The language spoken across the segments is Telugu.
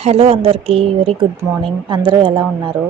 హలో అందరికీ వెరీ గుడ్ మార్నింగ్. అందరూ ఎలా ఉన్నారు?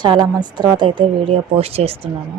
చాలా మంత్స్ తర్వాత అయితే వీడియో పోస్ట్ చేస్తున్నాను.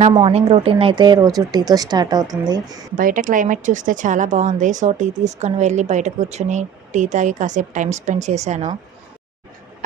నా మార్నింగ్ రొటీన్ అయితే రోజు టీతో స్టార్ట్ అవుతుంది. బయట క్లైమేట్ చూస్తే చాలా బాగుంది. సో టీ తీసుకొని వెళ్ళి బయట కూర్చొని టీ తాగి కాసేపు టైం స్పెండ్ చేశాను.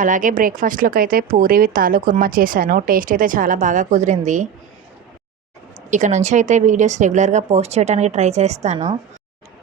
అలాగే బ్రేక్ఫాస్ట్లోకి అయితే పూరి విత్ ఆలు కుర్మా చేశాను. టేస్ట్ అయితే చాలా బాగా కుదిరింది. ఇక నుంచి అయితే వీడియోస్ రెగ్యులర్గా పోస్ట్ చేయడానికి ట్రై చేస్తాను.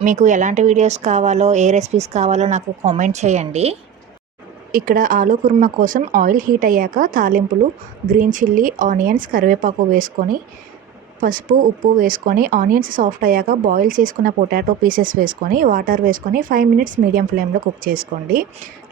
మీకు ఎలాంటి వీడియోస్ కావాలో, ఏ రెసిపీస్ కావాలో నాకు కామెంట్ చేయండి. ఇక్కడ ఆలు కుర్మా కోసం ఆయిల్ హీట్ అయ్యాక తాలింపులు గ్రీన్ చిల్లీ, ఆనియన్స్, కరివేపాకు వేసుకొని పసుపు, ఉప్పు వేసుకొని ఆనియన్స్ సాఫ్ట్ అయ్యాక బాయిల్ చేసుకున్న పొటాటో పీసెస్ వేసుకొని వాటర్ వేసుకొని 5 మినిట్స్ మీడియం ఫ్లేమ్లో కుక్ చేసుకోండి.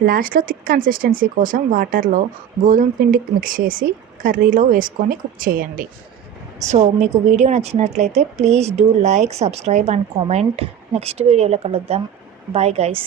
లాస్ట్లో థిక్ కన్సిస్టెన్సీ కోసం వాటర్లో గోధుమ పిండి మిక్స్ చేసి కర్రీలో వేసుకొని కుక్ చేయండి. సో మీకు వీడియో నచ్చినట్లయితే please do like, subscribe and comment. Next వీడియోలో కలుద్దాం. Bye guys.